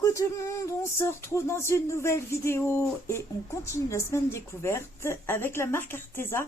Coucou tout le monde, on se retrouve dans une nouvelle vidéo et on continue la semaine découverte avec la marque Arteza.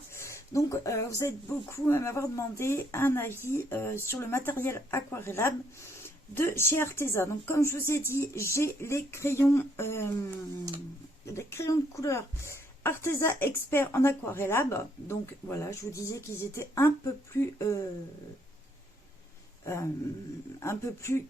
Donc vous êtes beaucoup à m'avoir demandé un avis sur le matériel aquarellable de chez Arteza. Donc comme je vous ai dit, j'ai les crayons de couleur Arteza Expert en aquarellable. Donc voilà, je vous disais qu'ils étaient un peu plus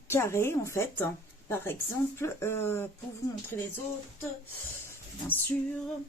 carrés en fait. Par exemple, pour vous montrer les autres, bien sûr.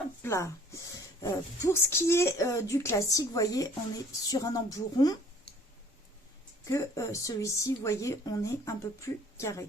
Hop là. Pour ce qui est du classique, vous voyez, on est sur un embout rond. Que celui-ci, vous voyez, on est un peu plus carré.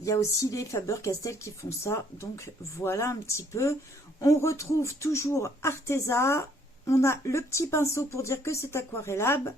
Il y a aussi les Faber-Castell qui font ça. Donc voilà un petit peu. On retrouve toujours Arteza. On a le petit pinceau pour dire que c'est aquarellable.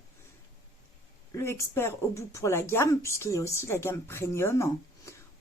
Le expert au bout pour la gamme, puisqu'il y a aussi la gamme premium.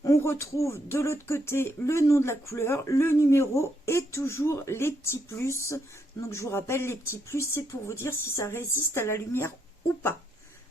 On retrouve de l'autre côté le nom de la couleur, le numéro et toujours les petits plus. Donc je vous rappelle, les petits plus, c'est pour vous dire si ça résiste à la lumière ou pas.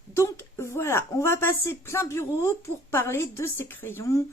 Donc voilà, on va passer plein bureau pour parler de ces crayons,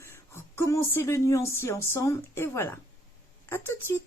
commencer le nuancier ensemble et voilà. À tout de suite.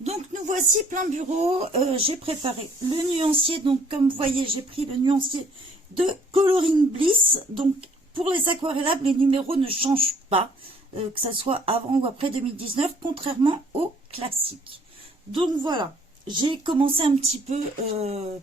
Donc nous voici plein bureau, j'ai préparé le nuancier, donc comme vous voyez j'ai pris le nuancier de Coloring Bliss. Donc pour les aquarellables les numéros ne changent pas, que ce soit avant ou après 2019, contrairement au classique. Donc voilà, j'ai commencé un petit peu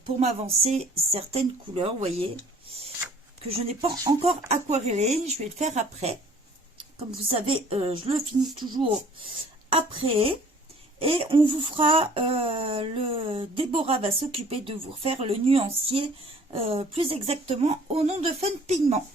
pour m'avancer certaines couleurs, vous voyez, que je n'ai pas encore aquarellé, je vais le faire après. Comme vous savez, je le finis toujours après. Et on vous fera, Déborah va s'occuper de vous refaire le nuancier plus exactement au nom de Fun Pigment.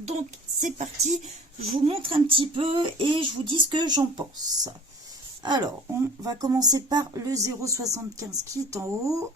Donc c'est parti, je vous montre un petit peu et je vous dis ce que j'en pense. Alors on va commencer par le 0,75 qui est en haut.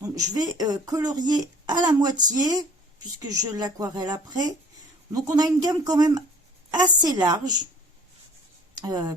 Donc je vais colorier à la moitié, puisque je l'aquarelle après. Donc on a une gamme quand même assez large,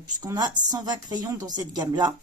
puisqu'on a 120 crayons dans cette gamme là.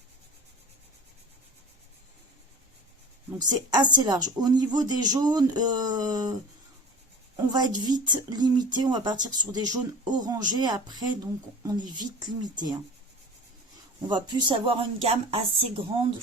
Donc c'est assez large. Au niveau des jaunes, on va être vite limité, on va partir sur des jaunes orangés après, donc on est vite limité, hein. On va plus avoir une gamme assez grande,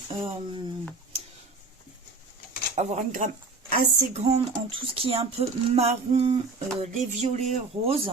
assez grande en tout ce qui est un peu marron, les violets, roses.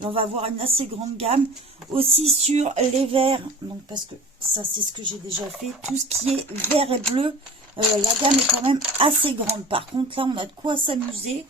Là, on va avoir une assez grande gamme. Aussi sur les verts, donc parce que ça c'est ce que j'ai déjà fait, tout ce qui est vert et bleu, la gamme est quand même assez grande. Par contre là on a de quoi s'amuser,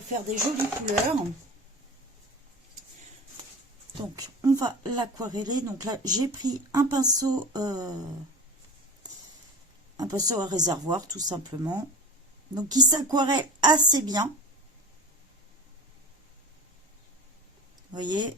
faire des jolies couleurs. Donc on va l'aquareller. Donc là j'ai pris un pinceau à réservoir tout simplement. Donc, qui s'aquarelle assez bien. Vous voyez.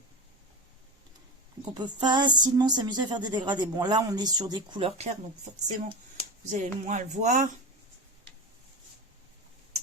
Donc, on peut facilement s'amuser à faire des dégradés. Bon, là, on est sur des couleurs claires. Donc, forcément, vous allez moins le voir.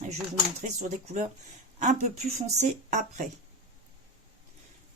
Et je vais vous montrer sur des couleurs un peu plus foncées après.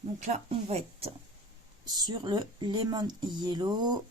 Donc, là, on va être sur le Lemon Yellow.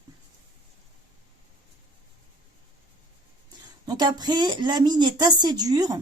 Donc après, la mine est assez dure.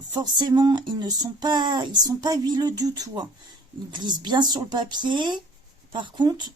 Forcément, ils sont pas huileux du tout, hein. Ils glissent bien sur le papier. Par contre,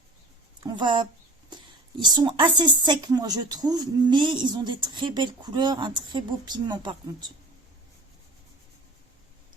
ils sont assez secs, moi je trouve, mais ils ont des très belles couleurs, un très beau pigment par contre.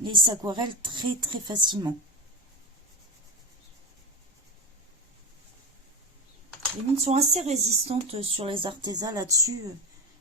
Et ils s'aquarellent très très facilement. Les mines sont assez résistantes sur les Arteza là-dessus.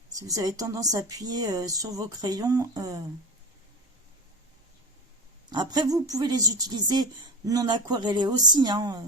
Si vous avez tendance à appuyer sur vos crayons. Après, vous pouvez les utiliser non aquarellés aussi, hein.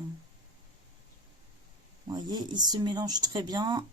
Vous voyez, ils se mélangent très bien.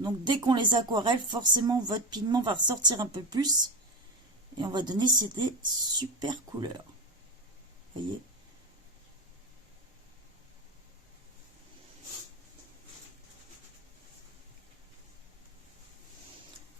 Donc, dès qu'on les aquarelle, forcément, votre pigment va ressortir un peu plus. Et on va donner des super couleurs. Vous voyez ?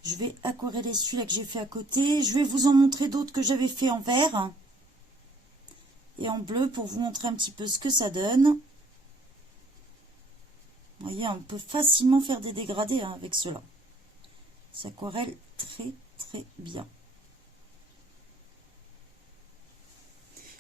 Je vais aquareller celui-là que j'ai fait à côté. Je vais vous en montrer d'autres que j'avais fait en vert. et en bleu pour vous montrer un petit peu ce que ça donne. Vous voyez, on peut facilement faire des dégradés hein, avec cela. Ça aquarelle très très bien.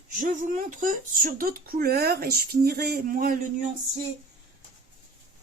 Je vous montre sur d'autres couleurs et je finirai moi le nuancier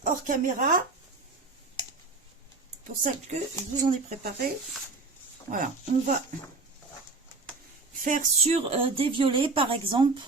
hors caméra. Pour ça que je vous en ai préparé. Voilà, on va faire sur des violets par exemple.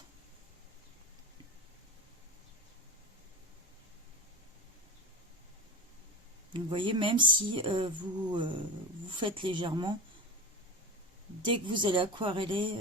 Vous voyez, même si vous faites légèrement, dès que vous allez aquareller,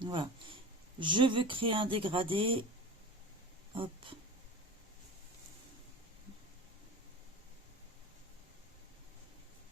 voilà. Je veux créer un dégradé. Hop.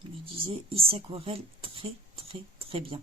Je disais, il s'aquarelle très très très bien.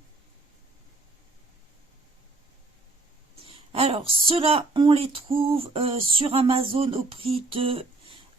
Alors, ceux-là, on les trouve sur Amazon au prix de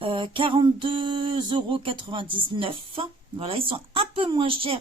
42,99 €. Voilà, ils sont un peu moins chers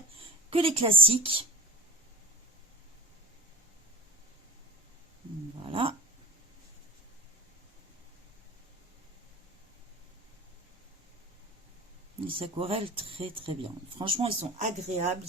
que les classiques. Voilà. Ils s'aquarellent très très bien. Franchement, ils sont agréables.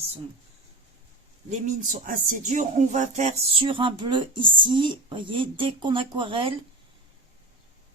Les mines sont assez dures. On va faire sur un bleu ici. Vous voyez, dès qu'on aquarelle,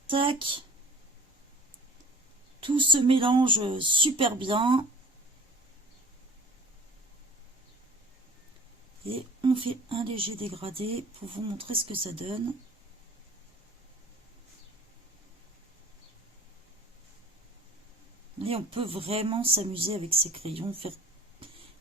tac, tout se mélange super bien. Et on fait un léger dégradé pour vous montrer ce que ça donne. Et on peut vraiment s'amuser avec ces crayons.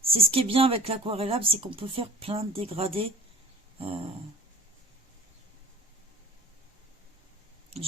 C'est ce qui est bien avec l'aquarellable, c'est qu'on peut faire plein de dégradés.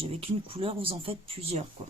Avec une couleur, vous en faites plusieurs, quoi.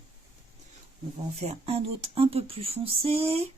On va en faire un autre un peu plus foncé.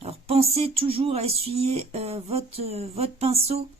Alors, pensez toujours à essuyer votre pinceau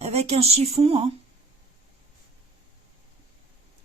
avec un chiffon, hein.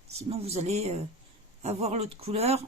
Sinon, vous allez avoir l'autre couleur.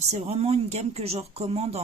C'est vraiment une gamme que je recommande.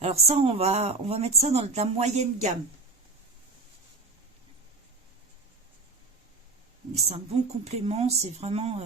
Alors ça, on va mettre ça dans la moyenne gamme. C'est un bon complément. C'est vraiment...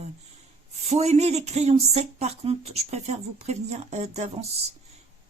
faut aimer les crayons secs. Par contre, je préfère vous prévenir d'avance.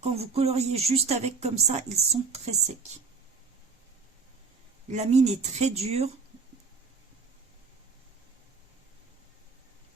Quand vous coloriez juste avec comme ça, ils sont très secs. La mine est très dure.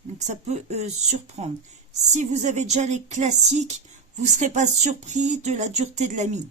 Donc ça peut surprendre. Si vous avez déjà les classiques, vous ne serez pas surpris de la dureté de la mine.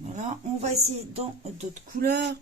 Voilà, on va essayer dans d'autres couleurs.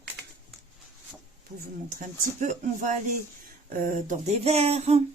Pour vous montrer un petit peu, on va aller dans des verts. On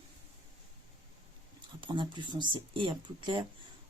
va prendre un plus foncé et un plus clair.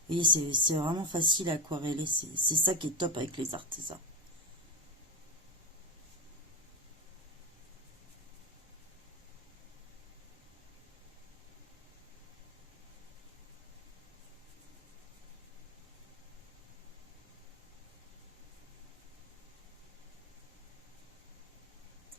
Vous voyez, c'est vraiment facile à aquareller. C'est ça qui est top avec les artisans.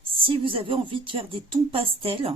Si vous avez envie de faire des tons pastels,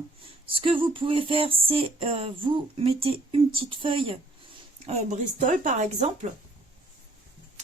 ce que vous pouvez faire, c'est vous mettez une petite feuille Bristol par exemple.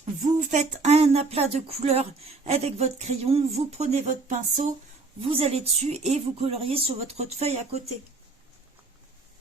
Vous faites un aplat de couleurs avec votre crayon, vous prenez votre pinceau, vous allez dessus et vous coloriez sur votre autre feuille à côté.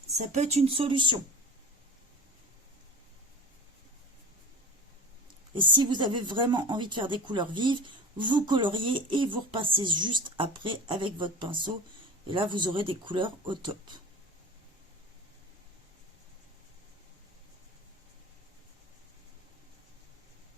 Ça peut être une solution. Et si vous avez vraiment envie de faire des couleurs vives, vous coloriez et vous repassez juste après avec votre pinceau. Et là, vous aurez des couleurs au top.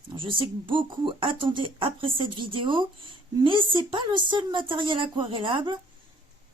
Alors, je sais que beaucoup attendaient après cette vidéo, mais c'est pas le seul matériel aquarellable.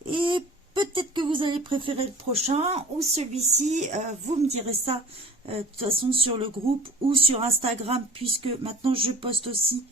Et peut-être que vous allez préférer le prochain ou celui-ci. Vous me direz ça de toute façon sur le groupe ou sur Instagram, puisque maintenant je poste aussi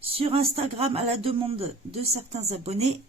sur Instagram à la demande de certains abonnés.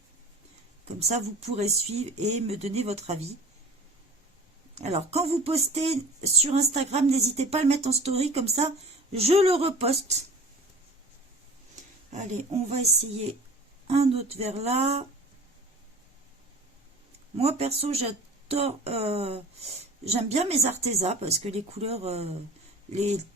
Comme ça, vous pourrez suivre et me donner votre avis. Alors, quand vous postez sur Instagram, n'hésitez pas à le mettre en story, comme ça, je le reposte. Allez, on va essayer un autre vert là. Moi, perso, j'adore, j'aime bien mes Arteza parce que les couleurs,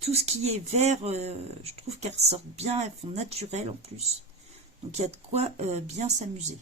tout ce qui est vert, je trouve qu'elles ressortent bien, elles font naturelles en plus. Donc, il y a de quoi bien s'amuser.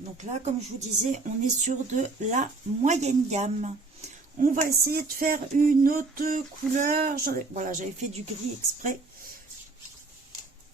Donc là, comme je vous disais, on est sur de la moyenne gamme. On va essayer de faire une autre couleur. Voilà, j'avais fait du gris exprès.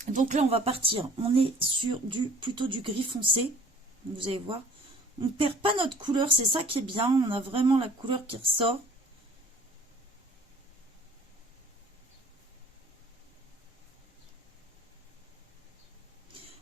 Donc là, on va partir. On est sur plutôt du gris foncé. Vous allez voir. On ne perd pas notre couleur, c'est ça qui est bien. On a vraiment la couleur qui ressort.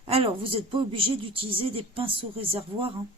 Alors, vous n'êtes pas obligé d'utiliser des pinceaux réservoirs. Hein.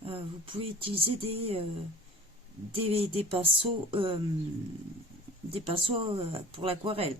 Vous pouvez utiliser des pinceaux pour l'aquarelle.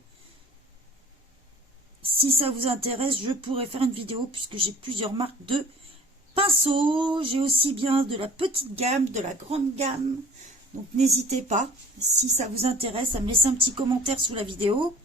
Si ça vous intéresse, je pourrais faire une vidéo puisque j'ai plusieurs marques de pinceaux. J'ai aussi bien de la petite gamme, de la grande gamme. Donc, n'hésitez pas, si ça vous intéresse, à me laisser un petit commentaire sous la vidéo.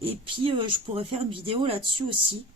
Et puis, je pourrais faire une vidéo là-dessus aussi.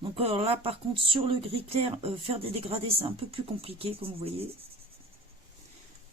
Donc alors là, par contre, sur le gris clair, faire des dégradés, c'est un peu plus compliqué, comme vous voyez.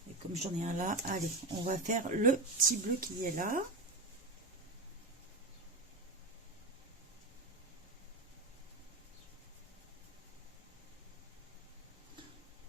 Et comme j'en ai un là, allez, on va faire le petit bleu qui est là.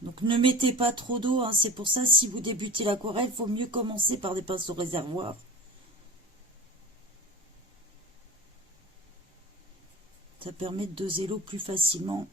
Donc ne mettez pas trop d'eau, hein, c'est pour ça, si vous débutez l'aquarelle, il faut mieux commencer par des pinceaux réservoirs. Ça permet de doser l'eau plus facilement.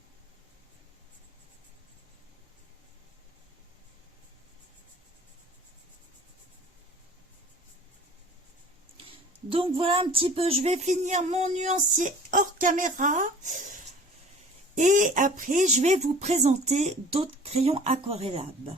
Donc voilà un petit peu, je vais finir mon nuancier hors caméra. Et après, je vais vous présenter d'autres crayons aquarellables.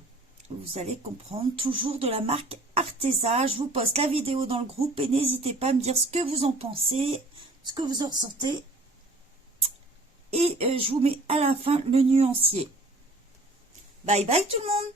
Vous allez comprendre, toujours de la marque Arteza. Je vous poste la vidéo dans le groupe et n'hésitez pas à me dire ce que vous en pensez, ce que vous en ressentez. Et je vous mets à la fin le nuancier. Bye bye tout le monde!